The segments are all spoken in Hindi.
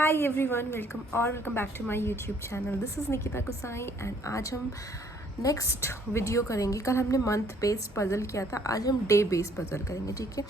Hi everyone, welcome back to my YouTube channel. This is Nikita Kusai and आज हम नेक्स्ट वीडियो करेंगे। कल हमने मंथ बेस्ड पज़ल किया था, आज हम डे बेस्ड पज़ल करेंगे। ठीक है,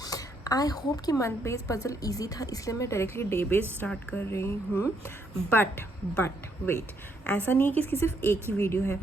आई होप कि मंथ बेस्ड पज़ल इजी था, इसलिए मैं डायरेक्टली डे बेस्ड स्टार्ट कर रही हूँ। बट वेट, ऐसा नहीं है कि इसकी सिर्फ एक ही वीडियो है।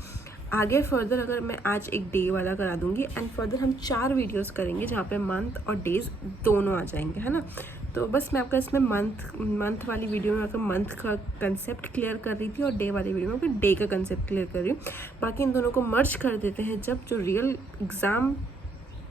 आगे फर्दर अगर मैं आज एक डे वाला करा दूँगी एंड फर्दर हम 4 वीडियोस करेंगे जहाँ पे मंथ और डेज़ दोनों आ जाएंगे, है ना। तो बस मैं आपका इसमें मंथ वाली वीडियो में आपका मंथ का कंसेप्ट क्लियर कर रही थी और डे वाली वीडियो में आपका डे का कंसेप्ट क्लियर कर रही हूँ। बाकी इन दोनों को मर्ज कर देते हैं, जब जो रियल एग्ज़ाम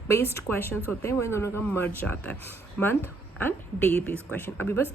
बेस्ड क्वेश्चंस होते हैं वो इन दोनों का मर्ज जाता है, month and day based question. अभी बस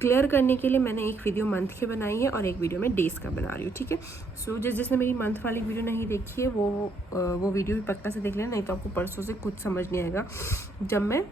क्लियर करने के लिए मैंने एक वीडियो मंथ की बनाई है और एक वीडियो मैं डेज़ का बना रही हूँ। ठीक है, सो जिसने मेरी मंथ वाली वीडियो नहीं देखी है वो वीडियो भी पक्का से देख लेना, नहीं तो आपको परसों से कुछ समझ नहीं आएगा। जब मैं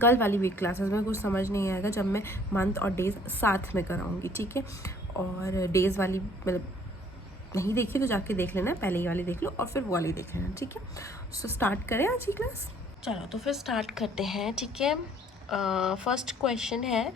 कल वाली वीक क्लासेस में कुछ समझ नहीं आएगा जब मैं मंथ और डेज़ साथ में कराऊंगी। ठीक है, और डेज़ वाली मतलब नहीं देखी तो जाके देख लेना, पहले ही वाली देख लो और फिर वो वाली देख लेना। ठीक है, सो स्टार्ट करें आज की क्लास। चलो तो फिर स्टार्ट करते हैं। ठीक है, फर्स्ट क्वेश्चन है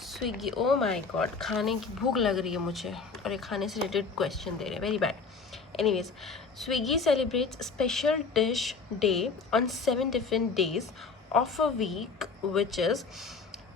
स्विगी। ओ माय गॉड, खाने की भूख लग रही है मुझे और ये खाने से रिलेटेड क्वेश्चन दे रहे हैं, very bad. Anyways, Swiggy celebrates special dish day on 7 different days of a week, which is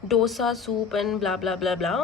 dosa, soup and blah blah blah blah,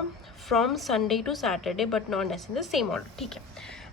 from Sunday to Saturday but not necessarily the same order. ठीक है,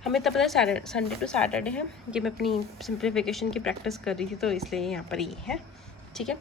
हमें तो पता है संडे टू सैटरडे है। ये मैं अपनी सिंप्लीफिकेशन की प्रैक्टिस कर रही थी तो इसलिए यहाँ पर ये है। ठीक है,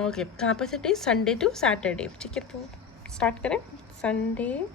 ओके, कहाँ पर से संडे टू सैटरडे। ठीक है, तो स्टार्ट करें। Sunday,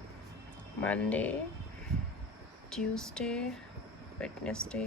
Monday, Tuesday, Wednesday,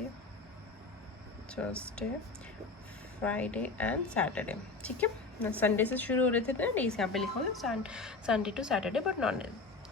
Thursday, Friday and Saturday. ठीक है, संडे से शुरू हो रहे थे ना डेज, यहाँ पे लिखा हुआ Sunday to Saturday but not.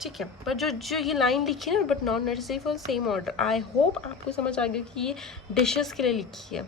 ठीक है, पर जो ये लाइन लिखी है ना, but not necessary for same order, I hope आपको समझ आ गया कि ये डिशेस के लिए लिखी है।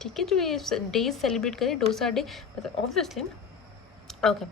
ठीक है, जो ये डेज सेलिब्रेट करें, डोसा डे मतलब ऑब्वियसली ना। ओके,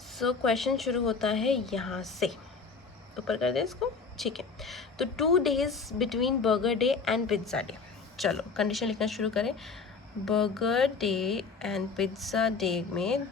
सो क्वेश्चन शुरू होता है यहाँ से, ऊपर कर दें इसको। ठीक है, तो 2 days between burger day and pizza day. चलो कंडीशन लिखना शुरू करें। Burger day and pizza day में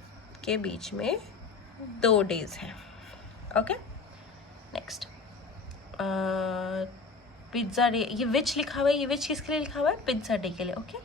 के बीच में 2 days हैं। ओके, नेक्स्ट, पिज्ज़ा डे, ये विच लिखा हुआ है, ये विच किसके लिए लिखा हुआ है? पिज्ज़ा डे के लिए। Okay,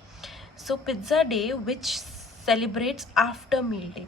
so pizza day which celebrates after meal day.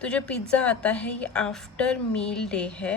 तो जो पिज़्ज़ा आता है ये आफ्टर मील डे है,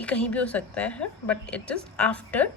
ये कहीं भी हो सकता है but it is after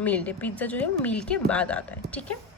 meal day. Pizza जो है वो मील के बाद आता है। ठीक है,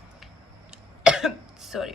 सॉरी।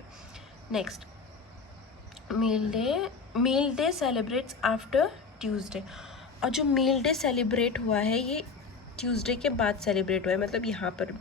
नेक्स्ट, मील डे सेलिब्रेट्स आफ्टर ट्यूसडे। और जो मील डे सेलिब्रेट हुआ है ये ट्यूसडे के बाद सेलिब्रेट हुआ है, मतलब यहाँ पर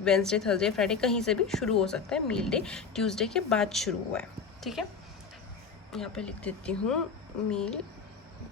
वेंसडे, थर्सडे, फ्राइडे कहीं से भी शुरू हो सकता है। मील डे ट्यूसडे के बाद शुरू हुआ है। ठीक है, यहाँ पे लिख देती हूँ मील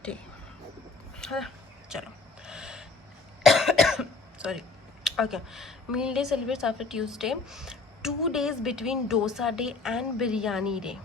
डे, है ना। चलो sorry. Okay, meal day celebrates after Tuesday, 2 days between dosa day and biryani day.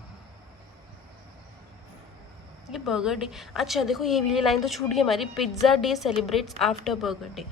ये बर्गर डे, अच्छा देखो ये वाली लाइन तो छूट गई हमारी। Pizza day celebrates after burger day,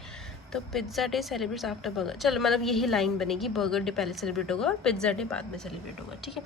तो pizza day celebrates after burger, चलो मतलब यही लाइन बनेगी, बर्गर डे पहले सेलिब्रेट होगा और पिज्ज़ा डे बाद में सेलिब्रेट होगा। ठीक है,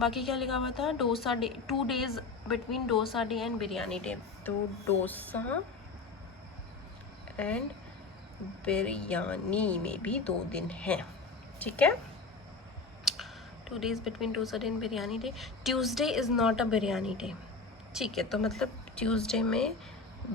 बाकी क्या लिखा हुआ था? Dosa day, 2 days between dosa day and biryani day, तो डोसा एंड बिरयानी में भी 2 दिन हैं। ठीक है, 2 days between dosa day and biryani day. Tuesday is not a biryani day. ठीक है, तो मतलब ट्यूसडे में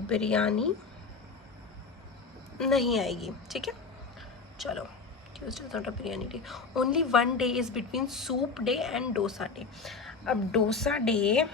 बिरयानी नहीं आएगी। ठीक है, चलो, Tuesday not a biryani day. Only 1 day is between soup day and dosa day. अब डोसा डे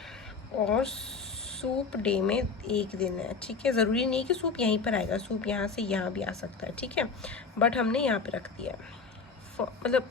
और सूप डे में 1 दिन है। ठीक है, ज़रूरी नहीं कि सूप यहीं पर आएगा, सूप यहाँ से यहाँ भी आ सकता है। ठीक है, बट हमने यहाँ पे रख दिया है, मतलब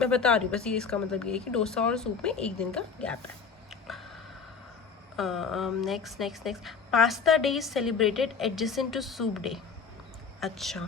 मैं बता रही हूँ बस, ये इसका मतलब ये है कि डोसा और सूप में 1 दिन का गैप है। Next, pasta day is celebrated adjacent to soup day. अच्छा,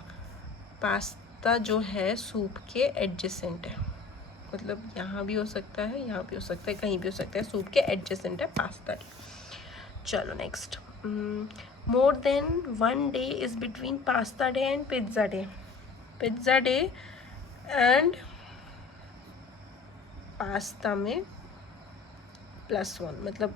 पास्ता जो है सूप के एडजेसेंट है, मतलब यहाँ भी हो सकता है, यहाँ भी हो सकता है, कहीं भी हो सकता है, सूप के एडजेसेंट है पास्ता डे। चलो next, more than 1 day is between pasta day and pizza day. Pizza day and pasta में +1, मतलब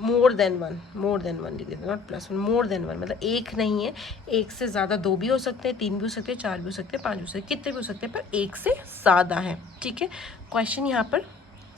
मोर देन वन लिख देते, not plus one, more than one मतलब एक नहीं है, एक से ज़्यादा दो भी हो सकते हैं, तीन भी हो सकते हैं, चार भी हो सकते हैं, पाँच भी हो सकते हैं, कितने भी हो सकते हैं, पर एक से ज़्यादा है। ठीक है, क्वेश्चन यहाँ पर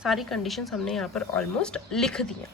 सारी कंडीशंस हमने यहाँ पर ऑलमोस्ट लिख दी हैं।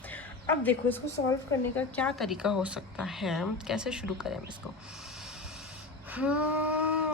अब देखो इसको सॉल्व करने का क्या तरीका हो सकता है, कैसे शुरू करें हम इसको।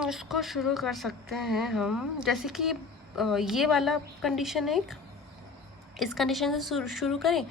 इसको शुरू कर सकते हैं हम, जैसे कि ये वाला कंडीशन है एक, इस कंडीशन से शुरू करें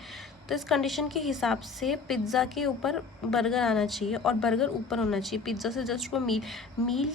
तो इस कंडीशन के हिसाब से पिज़्ज़ा के ऊपर बर्गर आना चाहिए और बर्गर ऊपर होना चाहिए, पिज़्ज़ा से जस्ट वो मील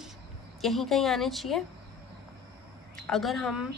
यहीं कहीं आने चाहिए। अगर हम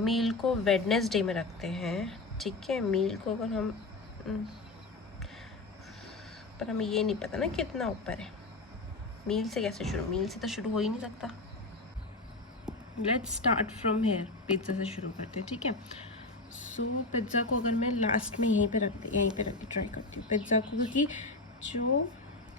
मील को वेडनेसडे में रखते हैं, ठीक है, मील को अगर हम पर हमें ये नहीं पता ना कितना ऊपर है, मील से कैसे शुरू, मील से तो शुरू हो ही नहीं सकता। Let's start from here, pizza से शुरू करते हैं, ठीक है। सो पिज़्ज़ा को अगर मैं लास्ट में यहीं पे ट्राई करती हूँ पिज़्ज़ा को, क्योंकि जो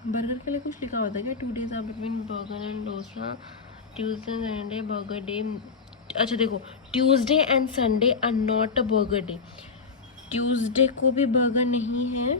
बर्गर के लिए कुछ लिखा होता है क्या, 2 days are between burger and dosa, Tuesday Sunday burger day. अच्छा देखो, Tuesday and Sunday are not a burger day, Tuesday को भी बर्गर नहीं है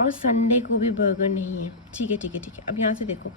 और संडे को भी बर्गर नहीं है। ठीक है। अब यहाँ से देखो,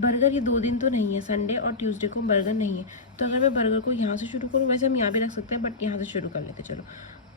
बर्गर ये 2 दिन तो नहीं है, संडे और ट्यूसडे को बर्गर नहीं है, तो अगर मैं बर्गर को यहाँ से शुरू करूँ, वैसे हम यहाँ भी रख सकते हैं बट यहाँ से शुरू कर लेते। चलो,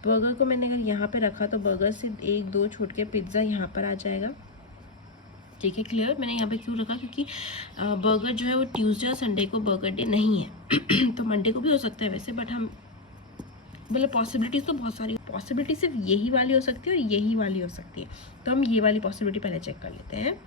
बर्गर को मैंने अगर यहाँ पे रखा तो बर्गर से 1-2 छोड़ के पिज़्ज़ा यहाँ पर आ जाएगा। ठीक है, क्लियर। मैंने यहाँ पे क्यों रखा, क्योंकि बर्गर जो है वो ट्यूसडे और संडे को बर्गर डे नहीं है तो मंडे को भी हो सकता है वैसे, बट हम मतलब पॉसिबिलिटीज़ तो बहुत सारी, पॉसिबिलिटी सिर्फ यही वाली हो सकती है और यही वाली हो सकती है, तो हम ये वाली पॉसिबिलिटी पहले चेक कर लेते हैं।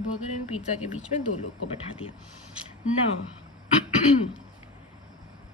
बर्गर एंड पिज़्ज़ा के बीच में 2 लोग को बैठा दिया ना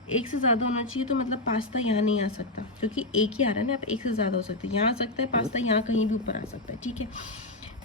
एक से ज़्यादा होना चाहिए, तो मतलब पास्ता यहाँ नहीं आ सकता क्योंकि एक ही आ रहा है ना, अब एक से ज़्यादा हो सकता है, यहाँ आ सकता है पास्ता, यहाँ कहीं भी ऊपर आ सकता है।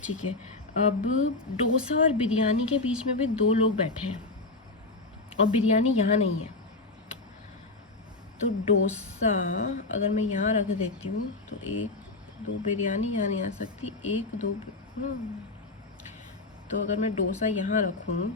ठीक है। अब डोसा और बिरयानी के बीच में भी 2 लोग बैठे हैं और बिरयानी यहाँ नहीं है, तो डोसा अगर मैं यहाँ रख देती हूँ तो 1-2 बिरयानी यहाँ नहीं आ सकती, 1-2 तो अगर मैं डोसा यहाँ रखूँ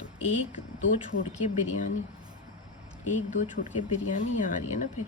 तो 1-2 छोड़ के बिरयानी, 1-2 छोड़ के बिरयानी यहाँ आ रही है ना, फिर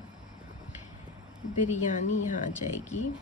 बिरयानी यहाँ आ जाएगी।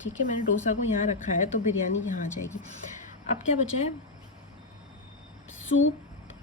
ठीक है, मैंने डोसा को यहाँ रखा है तो बिरयानी यहाँ आ जाएगी। अब क्या बचा है, सूप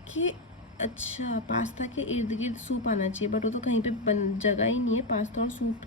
के, अच्छा पास्ता के इर्द गिर्द सूप आना चाहिए, बट वो तो कहीं पे जगह ही नहीं है, पास्ता और सूप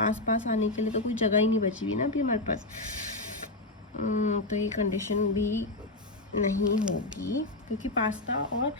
आसपास आने के लिए तो कोई जगह ही नहीं बची हुई ना अभी हमारे पास, तो ये कंडीशन भी नहीं होगी, क्योंकि पास्ता और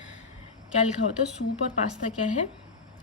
क्या लिखा होता है, सूप और पास्ता क्या है,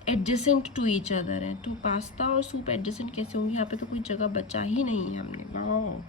एडजेसेंट टू ईच अदर है, तो पास्ता और सूप एडजेसेंट कैसे होंगे, यहाँ पे तो कोई जगह बचा ही नहीं है हमने। वाह,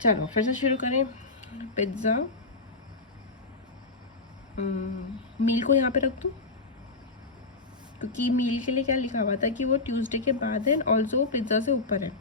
चलो फिर से शुरू करें। पिज़्ज़ा, मील को यहाँ पे रख दूँ, क्योंकि मील के लिए क्या लिखा हुआ था कि वो ट्यूसडे के बाद है, ऑल्सो पिज़्ज़ा से ऊपर है,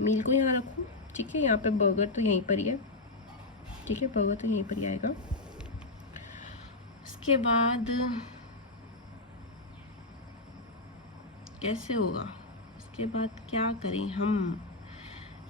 मील को यहाँ रखूँ। ठीक है, यहाँ पे बर्गर तो यहीं पर ही है, ठीक है, बर्गर तो यहीं पर ही आएगा। उसके बाद कैसे होगा, उसके बाद क्या करें हम,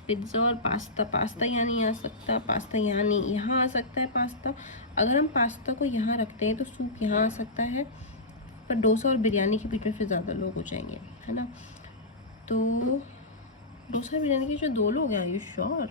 पिज़्ज़ा और पास्ता यहाँ नहीं आ सकता, पास्ता यहाँ नहीं, यहाँ आ सकता है पास्ता, अगर हम पास्ता को यहाँ रखते हैं तो सूप यहाँ आ सकता है, पर डोसा और बिरयानी के बीच में फिर ज़्यादा लोग हो जाएंगे, है ना, तो डोसा और बिरयानी के जो 2 लोग हैं, आर यू श्योर?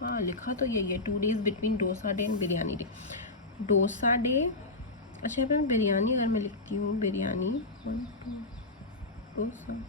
हाँ लिखा तो यही है, 2 days between dosa day and biryani day, dosa day, अच्छा यहाँ पे मैं बिरयानी अगर मैं लिखती हूँ, बिरयानी 1-2 डोसा,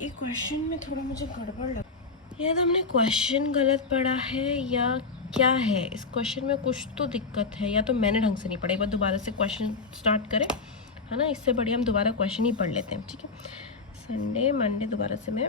ये क्वेश्चन में थोड़ा मुझे गड़बड़ लगा, या तो हमने क्वेश्चन गलत पढ़ा है या क्या है, इस क्वेश्चन में कुछ तो दिक्कत है, या तो मैंने ढंग से नहीं पढ़ा। एक बार दोबारा से क्वेश्चन स्टार्ट करें, है ना, इससे बढ़िया हम दोबारा क्वेश्चन ही पढ़ लेते हैं। ठीक है, संडे मंडे दोबारा से मैं,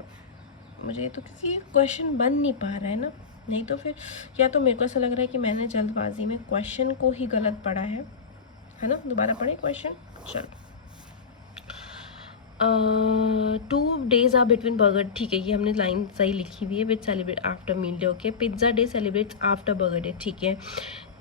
मुझे तो क्योंकि क्वेश्चन बन नहीं पा रहा है ना, नहीं तो फिर या तो मेरे को ऐसा लग रहा है कि मैंने जल्दबाजी में क्वेश्चन को ही गलत पढ़ा है ना। दोबारा पढ़े क्वेश्चन, चलो। 2 days आर बिटवीन बर्गर, ठीक है, ये हमने लाइन सही लिखी हुई है, which celebrate after meal day, okay. Pizza day celebrates after burger day, ठीक है।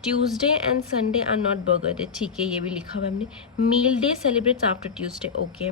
Tuesday and Sunday are not burger day, ठीक है, ये भी लिखा हुआ है हमने। Meal day celebrates after Tuesday, okay.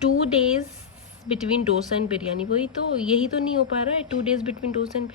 2 days between dosa and biryani, वही तो, यही तो नहीं हो पा रहा है, 2 days between dosa and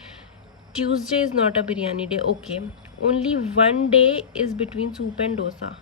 Tuesday is not a biryani day, okay. Only 1 day is between soup and dosa,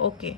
okay,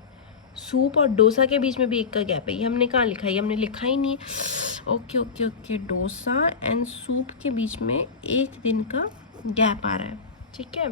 soup और डोसा के बीच में भी एक का गैप है, ये हमने कहाँ लिखा है? ये हमने लिखा ही नहीं है। Okay okay okay, dosa and soup के बीच में एक दिन का गैप आ रहा है, ठीक है।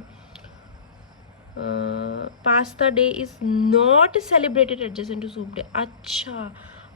Pasta day is not celebrated adjacent to soup day. अच्छा,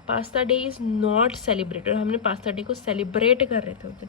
pasta day is not celebrated, हमने पास्ता डे को सेलिब्रेट कर रहे थे उस दिन।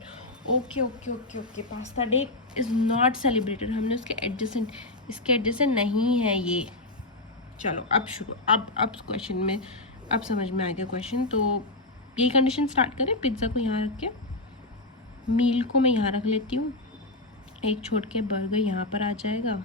Okay okay okay okay, pasta day is not celebrated, हमने उसके एडजेसेंट, इसके एडजेसेंट नहीं है ये। चलो अब शुरू, अब क्वेश्चन में अब समझ में आ गया क्वेश्चन। तो ये कंडीशन स्टार्ट करें, पिज्ज़ा को यहाँ रख के, मील को मैं यहाँ रख लेती हूँ, एक छोड़ के बर्गर यहाँ पर आ जाएगा,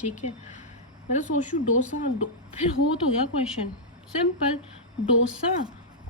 ठीक है। मैं तो सोचूँ डोसा फिर हो तो गया क्वेश्चन सिंपल, डोसा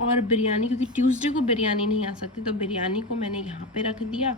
और बिरयानी, क्योंकि ट्यूसडे को बिरयानी नहीं आ सकती तो बिरयानी को मैंने यहाँ पे रख दिया।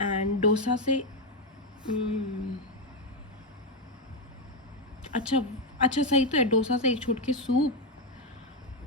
एंड डोसा से अच्छा सही तो है, डोसा से एक छोड़ के सूप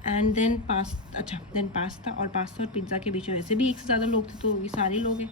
एंड देन पास्ता, और पास्ता और पिज़्ज़ा के बीच में वैसे भी एक से ज़्यादा लोग थे तो ये सारे लोग हैं।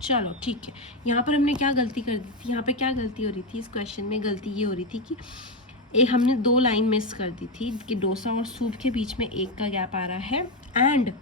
चलो ठीक है, यहाँ पर हमने क्या गलती कर दी थी, यहाँ पे क्या गलती हो रही थी इस क्वेश्चन में? गलती ये हो रही थी कि हमने 2 लाइन मिस कर दी थी कि डोसा और सूप के बीच में एक का गैप आ रहा है, एंड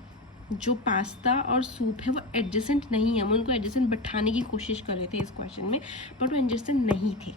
जो पास्ता और सूप है वो एडजेसेंट नहीं है। हम उनको एडजेसेंट बैठाने की कोशिश कर रहे थे इस क्वेश्चन में, बट वो एडजेसेंट नहीं थे,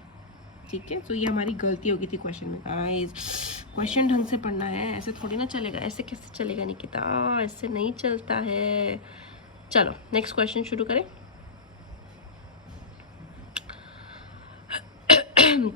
ठीक है। तो ये हमारी गलती हो गई थी क्वेश्चन में। क्वेश्चन ढंग से पढ़ना है, ऐसे थोड़ी ना चलेगा, ऐसे कैसे चलेगा निकिता, ऐसे नहीं चलता है। चलो नेक्स्ट क्वेश्चन शुरू करें।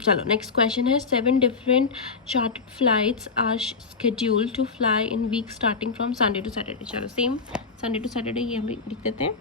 चलो नेक्स्ट क्वेश्चन है, 7 different chartered flights are scheduled to fly in week starting from Sunday to Saturday. चलो सेम संडे टू सैटरडे ये हम लिख देते हैं,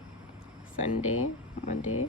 Sunday, Monday,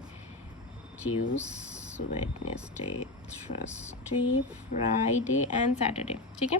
Tuesday, Wednesday, Thursday, Friday and Saturday, ठीक है।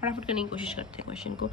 फटाफट करने की कोशिश करते हैं क्वेश्चन को।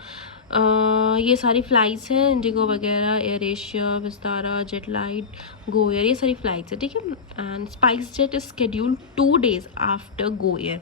ये सारी फ़्लाइट्स हैं, इंडिगो वगैरह, air Asia, Vistara, jet light, Go Air, ये सारी फ़्लाइट्स है, ठीक है। And spice jet is scheduled 2 days after Go Air.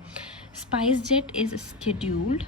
Spice jet is scheduled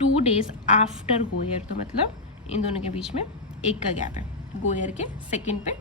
2 days after Go Air, तो मतलब इन दोनों के बीच में एक का गैप है, गो एयर के सेकेंड पे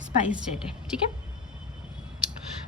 स्पाइस जेट है, ठीक है।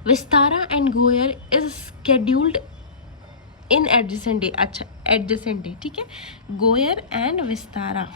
Vistara and Go Air is scheduled in adjacent day. अच्छा, एडजेसेंट डे, ठीक है। गोयर एंड विस्तारा,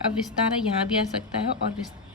अब विस्तारा यहाँ भी आ सकता है और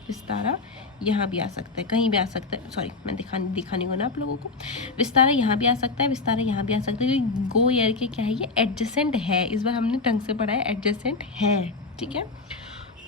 विस्तारा यहाँ भी आ सकता है, कहीं भी आ सकता है। सॉरी, मैं दिखाने को ना आप लोगों को, विस्तारा यहाँ भी आ सकता है, विस्तारा यहाँ भी आ सकता है, क्योंकि गो एयर के क्या है, ये एडजेसेंट है। इस बार हमने ढंग से पढ़ा है, एडजेसेंट है, ठीक है।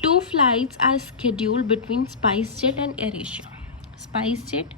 2 flights are scheduled between SpiceJet and AirAsia. SpiceJet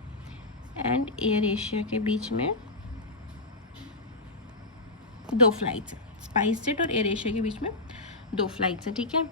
and AirAsia के बीच में 2 फ्लाइट्स, स्पाइस जेट और एयर एशिया के बीच में 2 फ्लाइट्स हैं, ठीक है।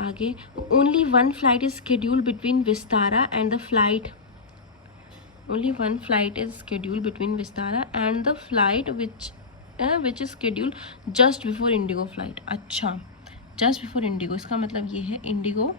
आगे, only 1 flight is schedule between Vistara and the flight, only 1 flight is schedule between Vistara and the flight which is schedule just before IndiGo flight. अच्छा, जस्ट बिफोर इंडिगो, इसका मतलब ये है इंडिगो,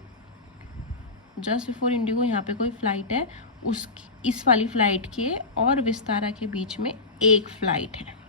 जस्ट बिफोर इंडिगो यहाँ पे कोई फ़्लाइट है, उसकी इस वाली फ़्लाइट के और विस्तारा के बीच में एक फ़्लाइट है।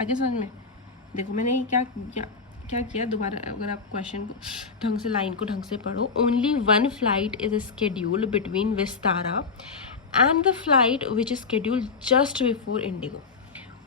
आगे समझ में? देखो मैंने क्या किया, दोबारा अगर आप क्वेश्चन को ढंग से, लाइन को ढंग से पढ़ो। Only 1 flight is scheduled between Vistara and the flight which is scheduled just before Indigo.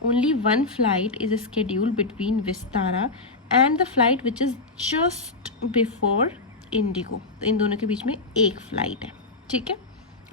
Only 1 flight is scheduled between Vistara and the flight which is just before Indigo. तो इन दोनों के बीच में एक फ्लाइट है, ठीक है।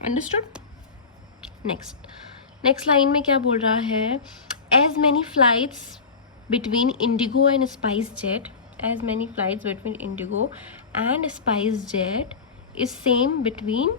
अंडरस्टूड? नेक्स्ट लाइन में क्या बोल रहा है, as many flights between Indigo and SpiceJet, as many flights between Indigo and SpiceJet is same between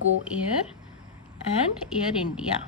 Go Air and Air India,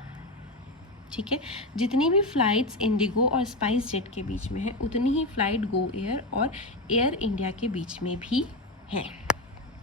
ठीक है। जितनी भी फ्लाइट्स इंडिगो और स्पाइस जेट के बीच में है, उतनी ही फ्लाइट गो एयर और एयर इंडिया के बीच में भी है।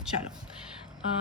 चलो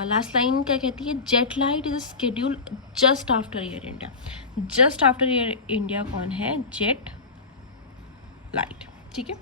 लास्ट लाइन क्या कहती है, jet light is schedule just after air India. Just after air India कौन है? जेट लाइट, ठीक है।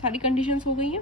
सारी कंडीशंस हो गई हैं,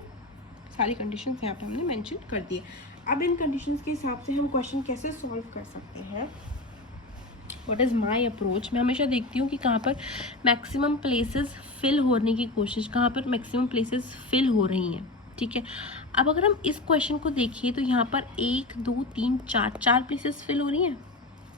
सारी कंडीशंस यहाँ पे हमने मेंशन कर दिए। अब इन कंडीशंस के हिसाब से हम क्वेश्चन कैसे सॉल्व कर सकते हैं, व्हाट इज़ माई अप्रोच। मैं हमेशा देखती हूँ कि कहाँ पर मैक्सिमम प्लेसेस फिल होने की कोशिश, कहाँ पर मैक्सिमम प्लेसेस फिल हो रही हैं, ठीक है। अब अगर हम इस क्वेश्चन को देखिए तो यहाँ पर 1 2 3 4 प्लेसेस फिल हो रही हैं,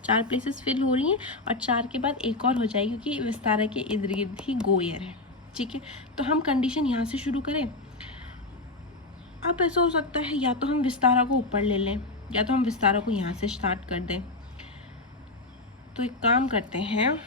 4 प्लेसेस फिल हो रही हैं और 4 के बाद एक और हो जाएगी क्योंकि विस्तारा के इर्द गिर्द ही गोयर है, ठीक है। तो हम कंडीशन यहाँ से शुरू करें। अब ऐसा हो सकता है या तो हम विस्तारा को ऊपर ले लें या तो हम विस्तारा को यहाँ से स्टार्ट कर दें। तो एक काम करते हैं,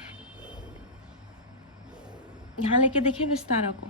यहाँ लेके देखें विस्तारा को,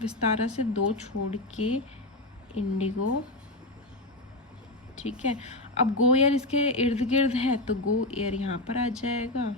विस्तारा से 2 छोड़ के इंडिगो, ठीक है। अब गो एयर इसके इर्द गिर्द है तो गो एयर यहाँ पर आ जाएगा।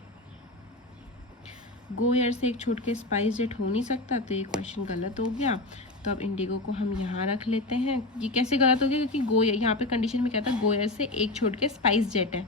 गो एयर से एक छोड़ के स्पाइस जेट हो नहीं सकता, तो ये क्वेश्चन गलत हो गया। तो अब इंडिगो को हम यहाँ रख लेते हैं। ये कैसे गलत हो गया, क्योंकि गो एयर यहाँ पे कंडीशन में क्या था, गो एयर से एक छोड़ के स्पाइस जेट है,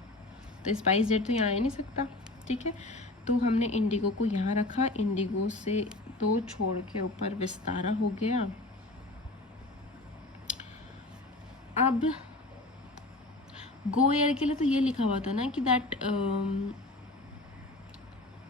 तो स्पाइस जेट तो यहाँ आ नहीं सकता, ठीक है। तो हमने इंडिगो को यहाँ रखा, इंडिगो से 2 छोड़ के ऊपर विस्तारा हो गया। अब गो एयर के लिए तो ये लिखा हुआ था ना कि that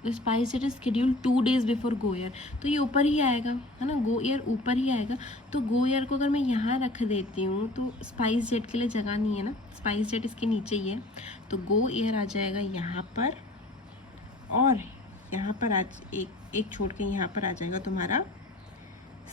spice jet is schedule 2 days before Go Air, तो ये ऊपर ही आएगा, है ना, गो एयर ऊपर ही आएगा। तो गो एयर को अगर मैं यहाँ रख देती हूँ तो स्पाइस जेट के लिए जगह नहीं है ना, स्पाइस जेट इसके नीचे ही है, तो गो एयर आ जाएगा यहाँ पर और यहाँ पर आज एक छोड़ के यहाँ पर आ जाएगा तुम्हारा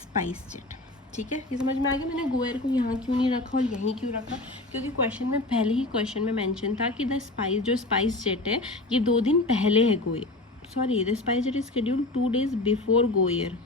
स्पाइस जेट, ठीक है। ये समझ में आ गया मैंने गो एयर को यहाँ क्यों नहीं रखा और यहीं क्यों रखा, क्योंकि क्वेश्चन में पहले ही क्वेश्चन में मेंशन था कि द स्पाइस जो स्पाइस जेट है ये 2 दिन पहले है Go Air, sorry the spice jet is schedule 2 days before Go Air.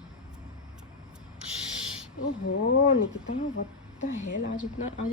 ओहो निकिता व्हाट द हेल, आज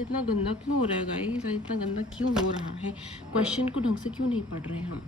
इतना गंदा क्यों हो रहा है गाइस, आज इतना गंदा क्यों हो रहा है, क्वेश्चन को ढंग से क्यों नहीं पढ़ रहे हम।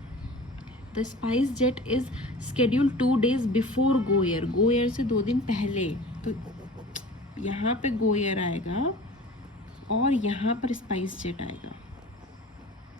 The spice jet is schedule 2 days before Go Air, Go Air से 2 दिन पहले, तो यहाँ पे गो एयर आएगा और यहाँ पर स्पाइस जेट आएगा,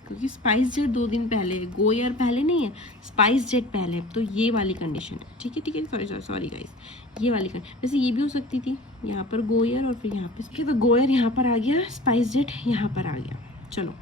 क्योंकि स्पाइस जेट 2 दिन पहले है, गो एयर पहले नहीं है, स्पाइस जेट पहले है, तो ये वाली कंडीशन है, ठीक है। सॉरी गाइस, ये वाली कंडीशन, वैसे ये भी हो सकती थी, यहाँ पर गो एयर और फिर यहाँ पे, ठीक है, तो गो एयर यहाँ पर आ गया, स्पाइस जेट यहाँ पर आ गया। चलो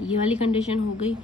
ये वाली कंडीशन हो गई।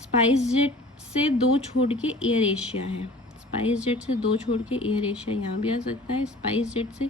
स्पाइस जेट से 2 छोड़ के एयर एशिया है, स्पाइस जेट से 2 छोड़ के एयर एशिया यहाँ भी आ सकता है, स्पाइस जेट से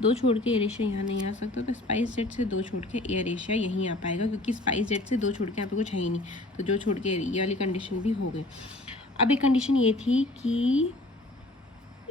2 छोड़ के एयर एशिया यहाँ नहीं आ सकता, तो स्पाइस जेट से 2 छोड़ के एयर एशिया यहीं आ पाएगा, क्योंकि स्पाइस जेट से 2 छोड़ के यहाँ पे कुछ है ही नहीं, तो 2 छोड़ के ये वाली कंडीशन भी हो गई। अब एक कंडीशन ये थी कि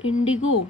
इंडिगो,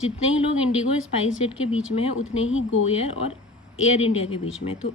जितने ही लोग इंडिगो स्पाइस जेट के बीच में है उतने ही गो एयर और एयर इंडिया के बीच में, तो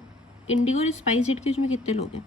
इंडिगो और स्पाइस जेट के बीच में कितने लोग हैं,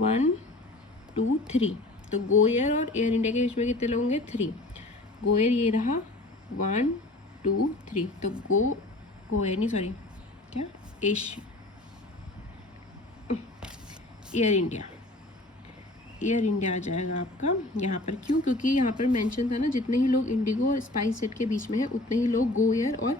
1 2 3, तो गो एयर और एयर इंडिया के बीच में कितने लोग होंगे, 3, गो एयर ये रहा 1 2 3, तो गो एयर नहीं सॉरी क्या एयर इंडिया आ जाएगा आपका यहाँ पर। क्यों, क्योंकि यहाँ पर मेंशन था ना जितने ही लोग इंडिगो और स्पाइस जेट के बीच में है उतने ही लोग गो एयर और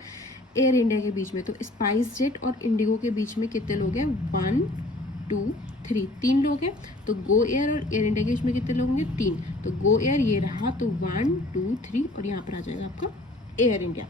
एयर इंडिया के बीच में, तो स्पाइस जेट और इंडिगो के बीच में कितने लोग हैं, 1 2 3, 3 लोग हैं, तो गो एयर और एयर इंडिया के बीच में कितने लोग होंगे, 3, तो गो एयर ये रहा, तो 1 2 3 और यहाँ पर आ जाएगा आपका एयर इंडिया।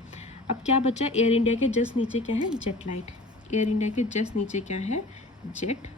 अब क्या बचा, एयर इंडिया के जस्ट नीचे क्या है, जेट लाइट, एयर इंडिया के जस्ट नीचे क्या है, जेट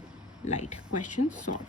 लाइट। क्वेश्चन सॉल्व,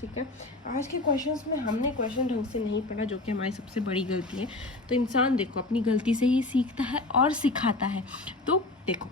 ठीक है। आज के क्वेश्चंस में हमने क्वेश्चन ढंग से नहीं पढ़ा, जो कि हमारी सबसे बड़ी गलती है। तो इंसान देखो अपनी गलती से ही सीखता है और सिखाता है। तो देखो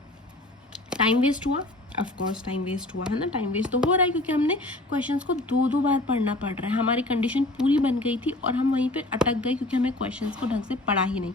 टाइम वेस्ट हुआ, ऑफ कोर्स टाइम वेस्ट हुआ है ना, टाइम वेस्ट तो हो रहा है क्योंकि हमने क्वेश्चंस को 2 बार पढ़ना पड़ रहा है। हमारी कंडीशन पूरी बन गई थी और हम वहीं पे अटक गए क्योंकि हमें क्वेश्चंस को ढंग से पढ़ा ही नहीं।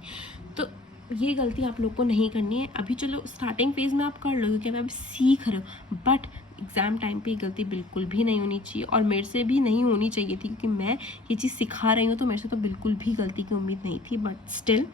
तो ये गलती आप लोग को नहीं करनी है। अभी चलो स्टार्टिंग फेज में आप कर लो क्योंकि आप सीख रहे हो, बट एग्ज़ाम टाइम पे ये गलती बिल्कुल भी नहीं होनी चाहिए और मेरे से भी नहीं होनी चाहिए थी, क्योंकि मैं ये चीज़ सिखा रही हूँ तो मेरे से तो बिल्कुल भी गलती की उम्मीद नहीं थी। बट स्टिल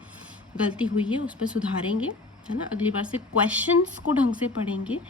गलती हुई है, उस पर सुधारेंगे, है ना। अगली बार से क्वेश्चंस को ढंग से पढ़ेंगे,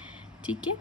ठीक है।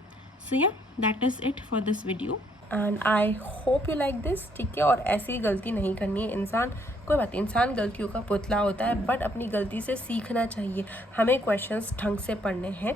सो या that is it for this video and I hope you like this, ठीक है। और ऐसी गलती नहीं करनी है। इंसान, कोई बात नहीं, इंसान गलतियों का पुतला होता है, बट अपनी गलती से सीखना चाहिए। हमें क्वेश्चंस ढंग से पढ़ने हैं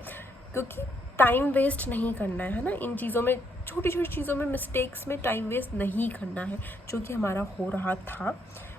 क्योंकि टाइम वेस्ट नहीं करना है ना। इन चीज़ों में, छोटी छोटी चीज़ों में, मिस्टेक्स में टाइम वेस्ट नहीं करना है, जो कि हमारा हो रहा था।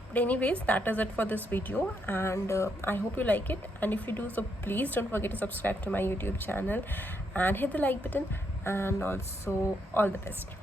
But anyways, that is it for this video and I hope you like it, and if you do so please don't forget to subscribe to my YouTube channel and hit the like button, and also all the best.